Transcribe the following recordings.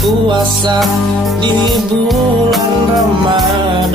puasa di bulan Ramadan.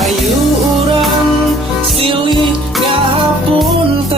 Hayu urang silih ngahapunten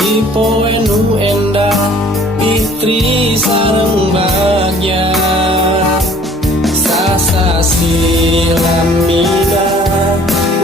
di poe nu endah fitri sareng bagja sasasi lamina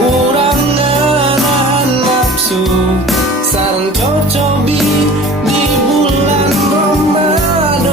urang nahan nafsu sareng cocobi di bulan Ramadan.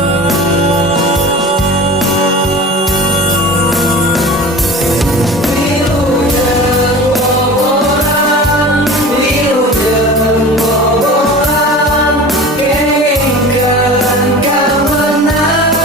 Wilujeng boboran, wilujeng boboran, kengingkeun kamenangan.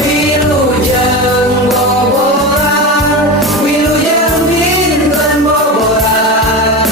Wilujeng boboran, wilujeng dinten boboran,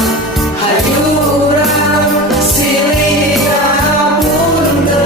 hayu urang silih ngahapunten.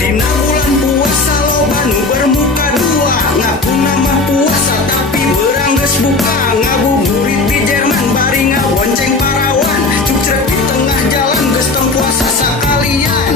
Dina bulan puasa loba nu bermuka dua, ngapuna mah puasa tapi beurang geus buka. Ngabuburit di Jerman bari ngabonceng parawan, cukcrek di tengah jalan geus tong puasa sakalian.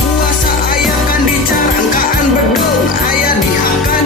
Puasa aya kan dicarangkaan bedung, aya dihakan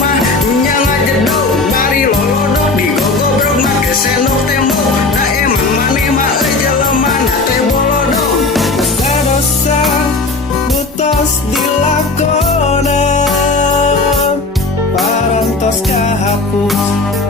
mah dunya ngajedong. Bari lolodok digogobrog make sendok tembok, da emang maneh mah jelema na teh bolodong. Dosa butos dilakonan parantos kahapus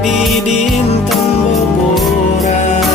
di dinten boboran.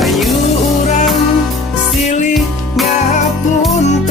Ayu urang silih ngahapunten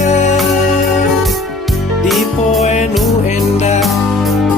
di poe nu endah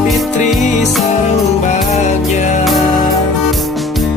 fitri sareng bagja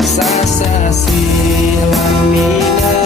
sasasi lamina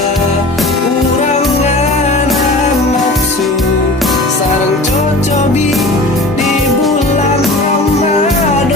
urang nganan nafsu sareng cocobi di bulan Ramadan.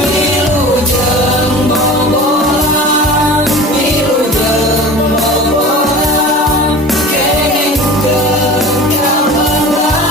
Wilujeng bobolan, wilujeng bobolan, kengingkeun kamenangan.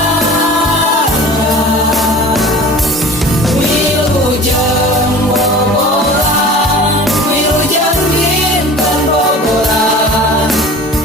Wilujeng bobolan, wilujeng dinten bobolan,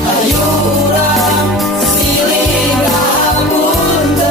hayu urang silih ngahapunten.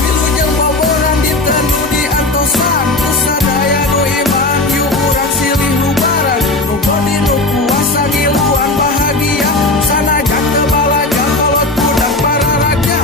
Wilujeng boboran dinten nu diantosan, terus sadaya nu iman yu urang silih lubaran. Nu bodi nu puasa ngiluan bahagia, sanajan teu balaja kolot budak para raja.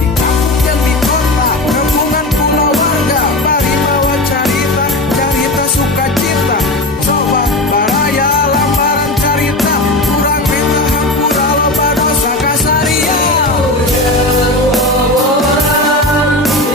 Di kampung jeung di kota, rembugan kuno warga, bari mawa carita, carita sukacita. Coba baraya lambaran carita, urang minta hampura loba dosa kasaria.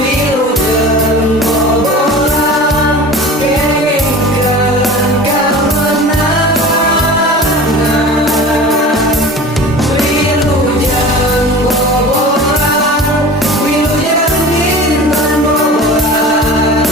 Wilujeng bobolan, kengingkeun kamenangan. Wilujeng bobolan, wilujeng dinten bobolan,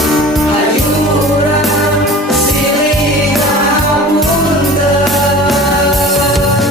hayu urang silih ngahapunten.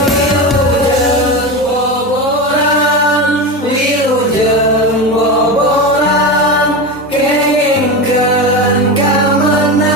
Wilujeng bobolan, wilujeng bobolan, kengingkeun kamenangan.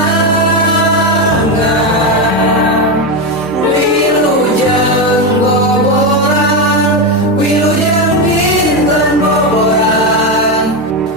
Wilujeng bobolan, wilujeng dinten bobolan,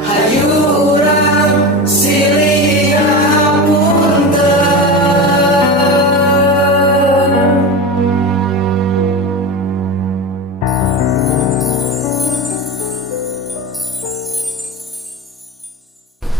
hayu urang silih ngahapunten.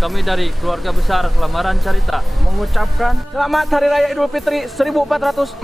Kami dari keluarga besar Lamaran Carita mengucapkan selamat Hari Raya Idul Fitri 1441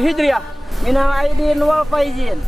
Hijriah. Minal aidin wal faizin.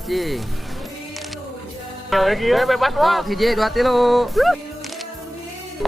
Hiji. Bebas wah. Hiji 2 3.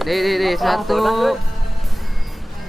Di 1 2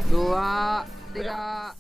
3